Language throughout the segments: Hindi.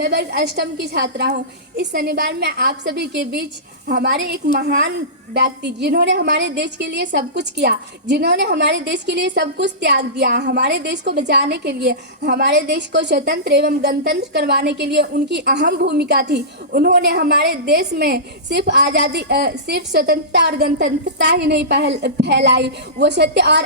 मैं वर्ग अष्टम की छात्रा हूँ। इस शनिवार में आप सभी के बीच हमारे एक महान व्यक्ति, जिन्होंने हमारे देश के लिए सब कुछ किया, जिन्होंने हमारे देश के लिए सब कुछ त्याग दिया, हमारे देश को बचाने के लिए, हमारे देश को स्वतंत्र एवं गणतंत्र करवाने के लिए उनकी अहम भूमिका थी। उन्होंने हमारे देश में सिर्फ आज़ादी, सिर्फ स्वतंत्रता और गणतंत्रता ही नहीं फैलाई, वो सत्य और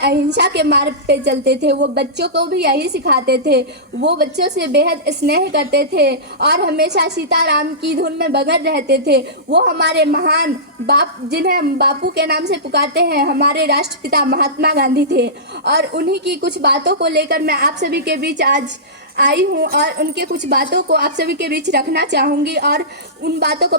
अहिंसा के मार्ग पे चलते थे। वो बच्चों को भी यही सिखाते थे। वो बच्चों से बेहद स्नेह करते थे और हमेशा सीताराम की धुन में मगन रहते थे। वो हमारे महान बाप, जिन्हें हम बापू के नाम से पुकारते हैं, हमारे राष्ट्रपिता महात्मा गांधी थे। और उन्हीं की कुछ बातों को लेकर मैं आप सभी के बीच आज आई हूँ और उनके कुछ बातों को आप सभी के बीच रखना चाहूँगी और उन बातों को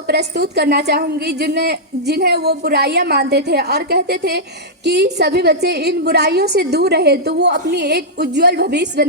प्रस्तुत करना चाहूँगी जिन्हें वो बुराइयाँ मानते थे और कहते थे कि सभी बच्चे इन बुराइयों से दूर रहे तो वो अपनी एक उज्जवल भविष्य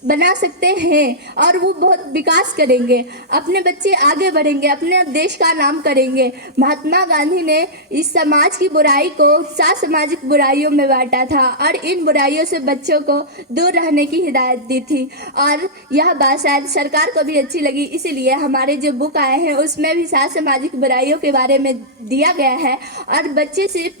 बना सकते हैं और वो बहुत विकास करेंगे, अपने बच्चे आगे बढ़ेंगे, अपने देश का नाम करेंगे। महात्मा गांधी ने इस समाज की बुराई को 7 सामाजिक बुराइयों में बांटा था और इन बुराइयों से बच्चों को दूर रहने की हिदायत दी थी। और यह बात शायद सरकार को भी अच्छी लगी, इसीलिए हमारे जो बुक आए हैं उसमें भी 7 सामाजिक बुराइयों के बारे में दिया गया है और बच्चे सिर्फ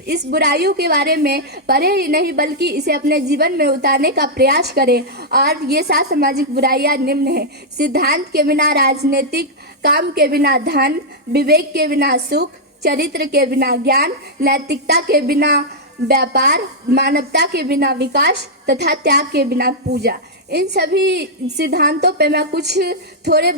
इस बुराइयों के बारे में पढ़े ही नहीं बल्कि इसे अपने जीवन में उतारने का प्रयास करें। और ये 7 सामाजिक बुराइयां निम्न है: सिद्धांत के बिना राजनीतिक, काम के बिना धन, विवेक के बिना सुख, चरित्र के बिना ज्ञान, नैतिकता के बिना व्यापार, मानवता के बिना विकास तथा त्याग के बिना पूजा। इन सभी सिद्धांतों पे मैं कुछ थोड़े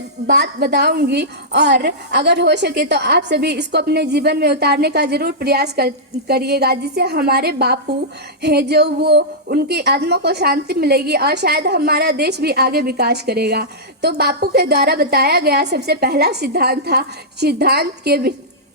बात बताऊंगी और अगर हो सके तो आप सभी इसको अपने जीवन में उतारने का ज़रूर प्रयास करिएगा, जिससे हमारे बापू हैं जो वो उनकी आत्मा को शांति मिलेगी और शायद हमारा देश भी आगे विकास करेगा। तो बापू के द्वारा बताया गया सबसे पहला सिद्धांत था सिद्धांत के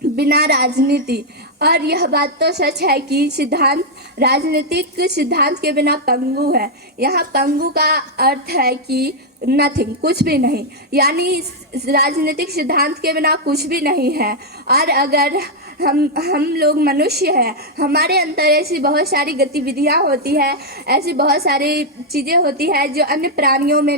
बिना राजनीति। और यह बात तो सच है कि सिद्धांत, राजनीतिक सिद्धांत के बिना पंगु है। यहाँ पंगु का अर्थ है कि नथिंग, कुछ भी नहीं, यानी राजनीतिक सिद्धांत के बिना कुछ भी नहीं है। और अगर हम लोग मनुष्य हैं, हमारे अंदर ऐसी बहुत सारी गतिविधियाँ होती है, ऐसी बहुत सारी चीज़ें होती है जो अन्य प्राणियों में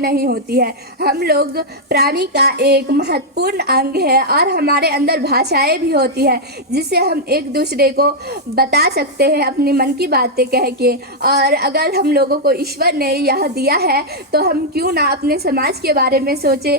नहीं होती है। हम लोग प्राणी का एक महत्वपूर्ण अंग है और हमारे अंदर भाषाएं भी होती है जिससे हम एक दूसरे को बता सकते हैं अपनी मन की बातें कह के। और अगर हम लोगों को ईश्वर ने यह दिया है तो हम क्यों ना अपने समाज के बारे में सोचें,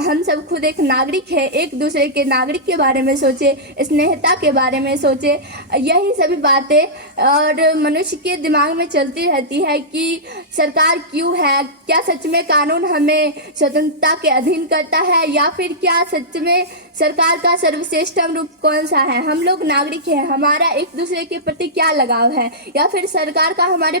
हम सब खुद एक नागरिक है, एक दूसरे के नागरिक के बारे में सोचे, स्नेहता के बारे में सोचे। यही सभी बातें और मनुष्य के दिमाग में चलती रहती है कि सरकार क्यों है, क्या सच में कानून हमें स्वतंत्रता के अधीन करता है या फिर क्या सच में सरकार का सर्वश्रेष्ठतम रूप कौन सा है। हम लोग नागरिक हैं, हमारा एक दूसरे के प्रति क्या लगाव है या फिर सरकार का हमारे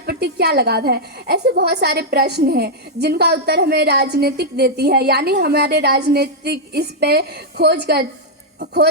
प्रति क्या लगाव है। ऐसे बहुत सारे प्रश्न हैं जिनका उत्तर हमें राजनीतिक देती है, यानी हमारे राजनीतिक इस पे खोज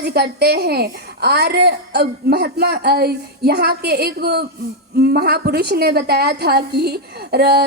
करते हैं। और महात्मा यहाँ के एक महापुरुष ने बताया था कि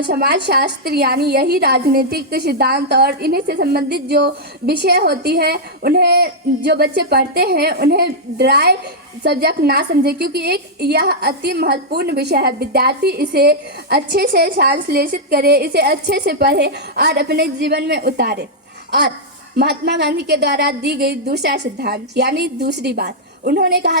समाजशास्त्र यानी यही राजनीतिक सिद्धांत और इन्हीं से संबंधित जो विषय होती है उन्हें जो बच्चे पढ़ते हैं उन्हें ड्राई सब्जेक्ट ना समझे, क्योंकि यह अति महत्वपूर्ण विषय है। विद्यार्थी इसे अच्छे से संश्लेषित करे, इसे अच्छे से पढ़े और अपने जीवन में उतारे। और महात्मा गांधी के द्वारा दी गई दूसरा सिद्धांत यानी दूसरी बात, उन्होंने कहा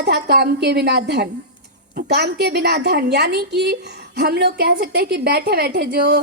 था काम के बिना धन। काम के बिना धन यानी कि हम लोग कह सकते हैं कि बैठे बैठे जो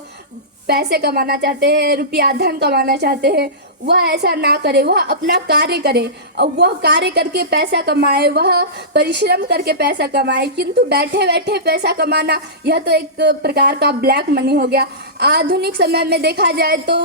पैसे कमाना चाहते हैं, रुपया धन कमाना चाहते हैं, वह ऐसा ना करे, वह अपना कार्य करे और वह कार्य करके पैसा कमाए, वह परिश्रम करके पैसा कमाए। किंतु बैठे बैठे पैसा कमाना यह तो एक प्रकार का ब्लैक मनी हो गया। आधुनिक समय में देखा जाए तो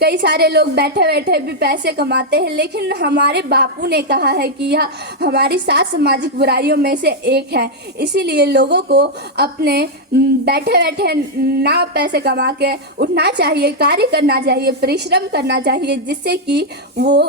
कई सारे लोग बैठे बैठे भी पैसे कमाते हैं, लेकिन हमारे बापू ने कहा है कि यह हमारी 7 सामाजिक बुराइयों में से एक है। इसीलिए लोगों को अपने बैठे बैठे ना पैसे कमा के उठना चाहिए, कार्य करना चाहिए, परिश्रम करना चाहिए, जिससे कि वो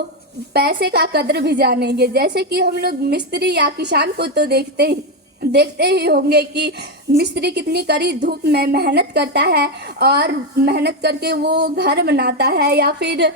पैसे का कद्र भी जानेंगे। जैसे कि हम लोग मिस्त्री या किसान को तो देखते ही होंगे कि मिस्त्री कितनी कड़ी धूप में मेहनत करता है और मेहनत करके वो घर बनाता है, या फिर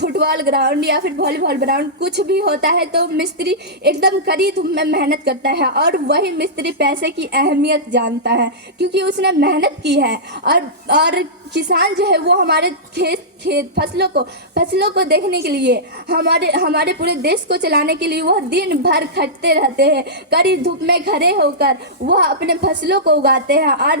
फुटबॉल ग्राउंड या फिर वॉलीबॉल ग्राउंड कुछ भी होता है तो मिस्त्री एकदम कड़ी धूप में मेहनत करता है, और वही मिस्त्री पैसे की अहमियत जानता है क्योंकि उसने मेहनत की है। और किसान जो है वो हमारे खेत फसलों को देखने के लिए, हमारे पूरे देश को चलाने के लिए वह दिन भर खटते रहते हैं। कड़ी धूप में खड़े होकर वह अपने फसलों को उगाते हैं और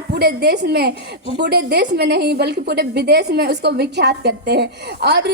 पूरे देश में नहीं बल्कि पूरे विदेश में उसको विख्यात करते हैं। और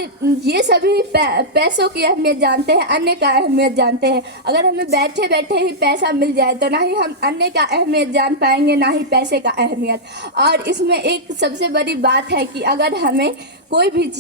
ये सभी पैसों की अहमियत जानते हैं, अन्य का अहमियत जानते हैं। अगर हमें बैठे बैठे ही पैसा मिल जाए तो ना ही हम अन्य का अहमियत जान पाएंगे, ना ही पैसे का अहमियत। और इसमें एक सबसे बड़ी बात है कि अगर हमें कोई भी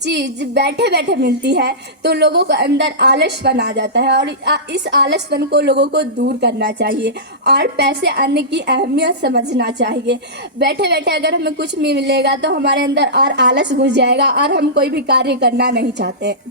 चीज़ बैठे बैठे मिलती है तो लोगों के अंदर आलसपन आ जाता है, और इस आलसपन को लोगों को दूर करना चाहिए और पैसे आने की अहमियत समझना चाहिए। बैठे बैठे अगर हमें कुछ भी मिलेगा तो हमारे अंदर और आलस घुस जाएगा और हम कोई भी कार्य करना नहीं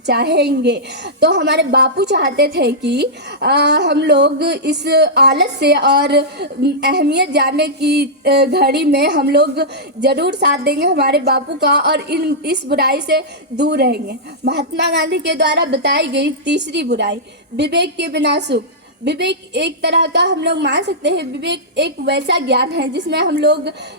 चाहेंगे। तो हमारे बापू चाहते थे कि हम लोग इस आलस से और अहमियत जानने की घड़ी में हम लोग ज़रूर साथ देंगे हमारे बापू का, और इस बुराई से दूर रहेंगे। महात्मा गांधी के द्वारा बताई गई तीसरी बुराई, विवेक के बिना सुख। विवेक एक तरह का हम लोग मान सकते हैं, विवेक एक वैसा ज्ञान है जिसमें हम लोग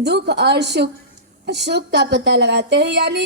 दुख और सुख का पता लगाते हैं। यानी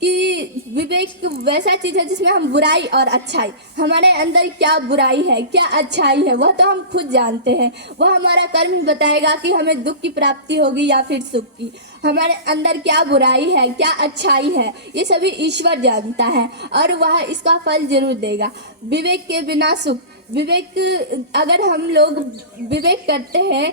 कि विवेक वैसा चीज़ है जिसमें हम बुराई और अच्छाई, हमारे अंदर क्या बुराई है क्या अच्छाई है वह तो हम खुद जानते हैं। वह हमारा कर्म ही बताएगा कि हमें दुख की प्राप्ति होगी या फिर सुख की। हमारे अंदर क्या बुराई है क्या अच्छाई है ये सभी ईश्वर जानता है, और वह इसका फल जरूर देगा। विवेक के बिना सुख, अगर हम लोग विवेक करते हैं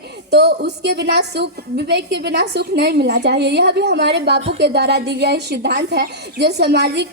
तो उसके बिना विवेक के बिना सुख नहीं मिलना चाहिए। यह भी हमारे बापू के द्वारा दी गया सिद्धांत है जो सामाजिक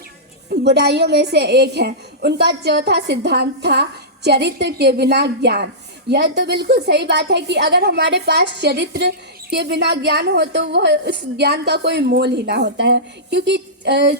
बुराइयों में से एक है। उनका चौथा सिद्धांत था चरित्र के बिना ज्ञान। यह तो बिल्कुल सही बात है कि अगर हमारे पास चरित्र के बिना ज्ञान हो तो वह उस ज्ञान का कोई मोल ही ना होता है, क्योंकि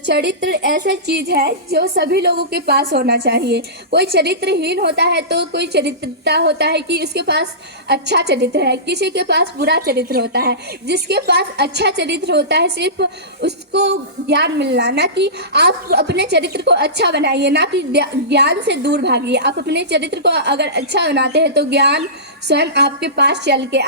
चरित्र ऐसा चीज़ है जो सभी लोगों के पास होना चाहिए। कोई चरित्रहीन होता है तो कोई चरित्रता होता है कि उसके पास अच्छा चरित्र है, किसी के पास बुरा चरित्र होता है। जिसके पास अच्छा चरित्र होता है सिर्फ उसको ज्ञान मिलना, ना कि आप अपने चरित्र को अच्छा बनाइए, ना कि ज्ञान से दूर भागिए। आप अपने चरित्र को अगर अच्छा बनाते हैं तो ज्ञान स्वयं आपके पास चल के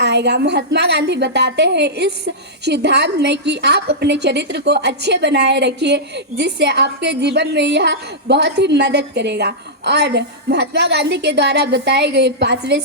आएगा। महात्मा गांधी बताते हैं इस सिद्धांत में कि आप अपने चरित्र को अच्छे बनाए रखिए, जिससे आपके जीवन में यह बहुत ही मदद करेगा। और महात्मा गांधी के द्वारा बताए गए पांचवें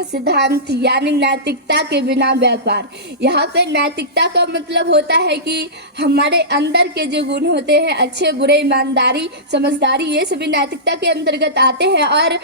सिद्धांत यानी नैतिकता के बिना व्यापार। यहाँ पे नैतिकता का मतलब होता है कि हमारे अंदर के जो गुण होते हैं, अच्छे बुरे, ईमानदारी, समझदारी, ये सभी नैतिकता के अंतर्गत आते हैं। और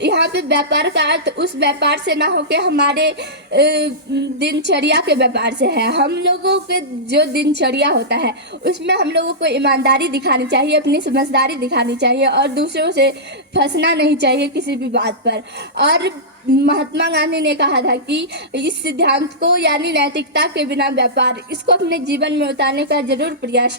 यहाँ पे व्यापार का अर्थ उस व्यापार से ना होके हमारे दिनचर्या के व्यापार से है। हम लोगों के जो दिनचर्या होता है उसमें हम लोगों को ईमानदारी दिखानी चाहिए, अपनी समझदारी दिखानी चाहिए और दूसरों से फंसना नहीं चाहिए किसी भी बात पर। और महात्मा गांधी ने कहा था कि इस सिद्धांत को यानी नैतिकता के बिना व्यापार, इसको अपने जीवन में उतारने का जरूर प्रयास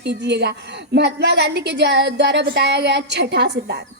कीजिएगा। महात्मा गांधी के द्वारा बताया गया छठा सिद्धांत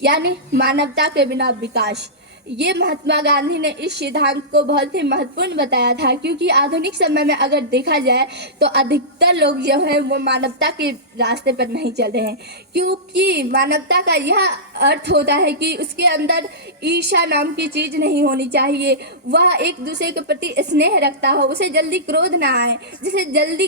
यानी मानवता के बिना विकास। ये महात्मा गांधी ने इस सिद्धांत को बहुत ही महत्वपूर्ण बताया था, क्योंकि आधुनिक समय में अगर देखा जाए तो अधिकतर लोग जो है वो मानवता के रास्ते पर नहीं चल रहे हैं। क्योंकि मानवता का यह अर्थ होता है कि उसके अंदर ईर्ष्या नाम की चीज़ नहीं होनी चाहिए। वह एक दूसरे के प्रति स्नेह रखता हो, उसे जल्दी क्रोध ना आए। जिसे जल्दी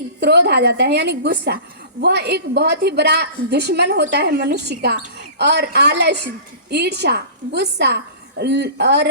क्रोध आ जाता है यानी गुस्सा, वह एक बहुत ही बड़ा दुश्मन होता है मनुष्य का। और आलस, ईर्ष्या, गुस्सा, और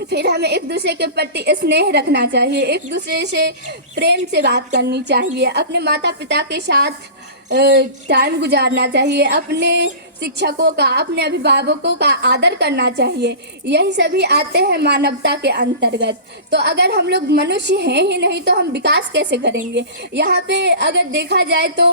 फिर हमें एक दूसरे के प्रति स्नेह रखना चाहिए, एक दूसरे से प्रेम से बात करनी चाहिए, अपने माता पिता के साथ टाइम गुजारना चाहिए, अपने शिक्षकों का, अपने अभिभावकों का आदर करना चाहिए। यही सभी आते हैं मानवता के अंतर्गत। तो अगर हम लोग मनुष्य हैं ही नहीं तो हम विकास कैसे करेंगे। यहाँ पे अगर देखा जाए तो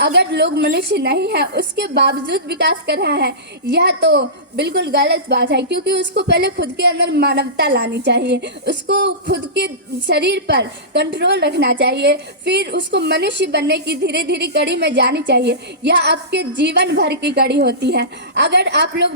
अगर लोग मनुष्य नहीं है उसके बावजूद विकास कर रहा है, यह तो बिल्कुल गलत बात है। क्योंकि उसको पहले खुद के अंदर मानवता लानी चाहिए, उसको खुद के शरीर पर कंट्रोल रखना चाहिए, फिर उसको मनुष्य बनने की धीरे धीरे कड़ी में जानी चाहिए। यह आपके जीवन भर की कड़ी बड़ी होती है। अगर आप लोग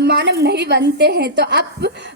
मानव नहीं बनते हैं तो आप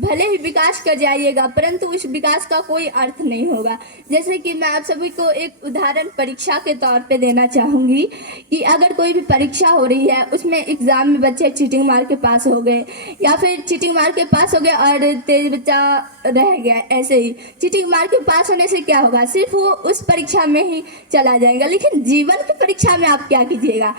भले ही विकास कर जाइएगा, परंतु उस विकास का कोई अर्थ नहीं होगा। जैसे कि मैं आप सभी को एक उदाहरण परीक्षा के तौर पे देना चाहूँगी कि अगर कोई भी परीक्षा हो रही है, उसमें एग्ज़ाम में बच्चे चीटिंग मार के पास हो गए, या फिर चीटिंग मार के पास हो गए और तेज बच्चा रह गया। ऐसे ही चीटिंग मार के पास होने से क्या होगा, सिर्फ वो उस परीक्षा में ही चला जाएगा, लेकिन जीवन की परीक्षा में आप क्या कीजिएगा,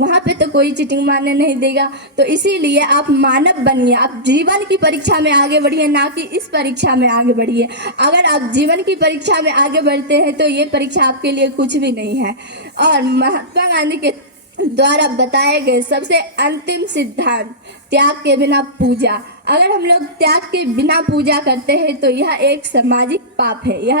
वहाँ पे तो कोई चीटिंग मारने नहीं देगा। तो इसीलिए आप मानव बनिए, आप जीवन की परीक्षा में आगे बढ़िए, ना कि इस परीक्षा में आगे बढ़िए। अगर आप जीवन की परीक्षा में आगे बढ़ते हैं तो ये परीक्षा आपके लिए कुछ भी नहीं है। और महात्मा गांधी के द्वारा बताए गए सबसे अंतिम सिद्धांत, त्याग के बिना पूजा। अगर हम लोग त्याग के बिना पूजा करते हैं तो यह एक सामाजिक पाप है, यह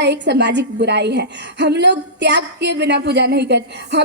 एक सामाजिक बुराई है। हम लोग त्याग के बिना पूजा नहीं करते,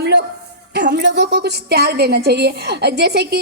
हम लोगों को कुछ त्याग देना चाहिए। जैसे कि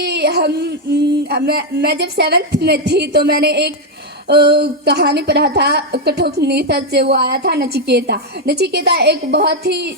मैं जब 7th में थी तो मैंने एक कहानी पढ़ा था, कठोपनिषद से, वो आया था नचिकेता एक बहुत ही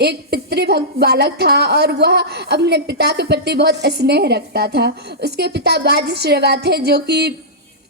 एक पितृभक्त बालक था और वह अपने पिता के प्रति बहुत स्नेह रखता था। उसके पिता बाजीश्रवा थे जो कि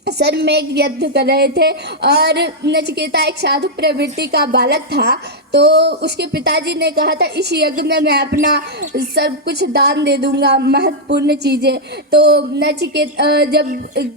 सर में एक यज्ञ कर रहे थे और नचिकेता एक साधु प्रवृत्ति का बालक था। तो उसके पिताजी ने कहा था इस यज्ञ में मैं अपना सब कुछ दान दे दूंगा, महत्वपूर्ण चीज़ें। तो जब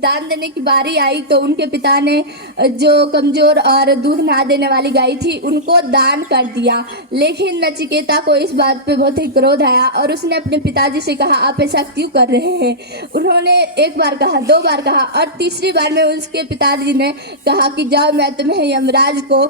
दान देने की बारी आई तो उनके पिता ने जो कमज़ोर और दूध ना देने वाली गाय थी उनको दान कर दिया। लेकिन नचिकेता को इस बात पे बहुत ही क्रोध आया और उसने अपने पिताजी से कहा आप ऐसा क्यों कर रहे हैं। उन्होंने एक बार कहा, 2 बार कहा और तीसरी बार में उसके पिताजी ने कहा कि जाओ मैं तुम्हें यमराज को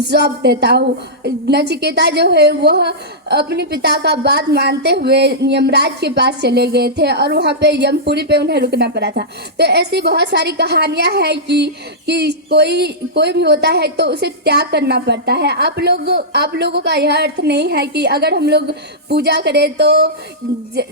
सौंप देता हूँ। नचिकेता जो है वह अपने पिता का बात मानते हुए यमराज के पास चले गए थे और वहाँ पे यमपुरी पे उन्हें रुकना पड़ा था। तो ऐसी बहुत सारी कहानियाँ हैं कि कोई भी होता है तो उसे त्याग करना पड़ता है। आप लोगों का यह अर्थ नहीं है कि अगर हम लोग पूजा करें तो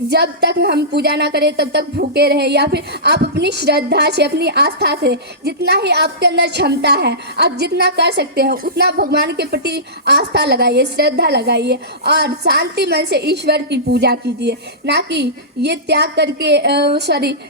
जब तक हम पूजा ना करें तब तक भूखे रहे, या फिर आप अपनी श्रद्धा से, अपनी आस्था से, जितना ही आपके अंदर क्षमता है आप जितना कर सकते हैं उतना भगवान के प्रति आस्था लगाइए, श्रद्धा लगाइए और शांति मन से ईश्वर की पूजा कीजिए। ना कि ये त्याग करके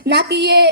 ना कि ये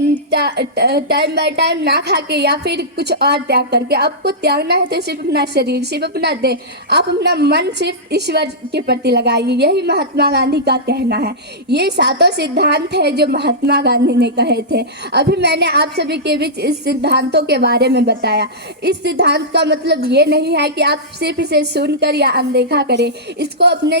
टाइम बाय टाइम ना खा के या फिर कुछ और त्याग करके। आपको त्यागना है तो सिर्फ अपना शरीर, सिर्फ अपना देह, आप अपना मन सिर्फ ईश्वर के प्रति लगाइए। यही महात्मा गांधी का कहना है। ये 7 सिद्धांत है जो महात्मा गांधी ने कहे थे। अभी मैंने आप सभी के बीच इस सिद्धांतों के बारे में बताया। इस सिद्धांत का मतलब ये नहीं है कि आप सिर्फ इसे सुनकर या अनदेखा करें, इसको अपने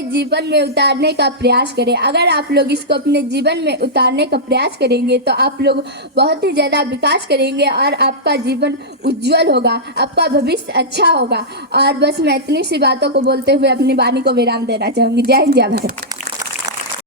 जीवन में उतारने का प्रयास करें। अगर आप लोग इसको अपने जीवन में उतारने का प्रयास करेंगे तो आप लोग बहुत ही ज़्यादा विकास करेंगे और आपका जीवन उज्जवल होगा, आपका भविष्य अच्छा होगा। और बस मैं इतनी सी बातों को बोलते हुए अपनी वाणी को विराम देना चाहूँगी। जय हिंद, जय भारत।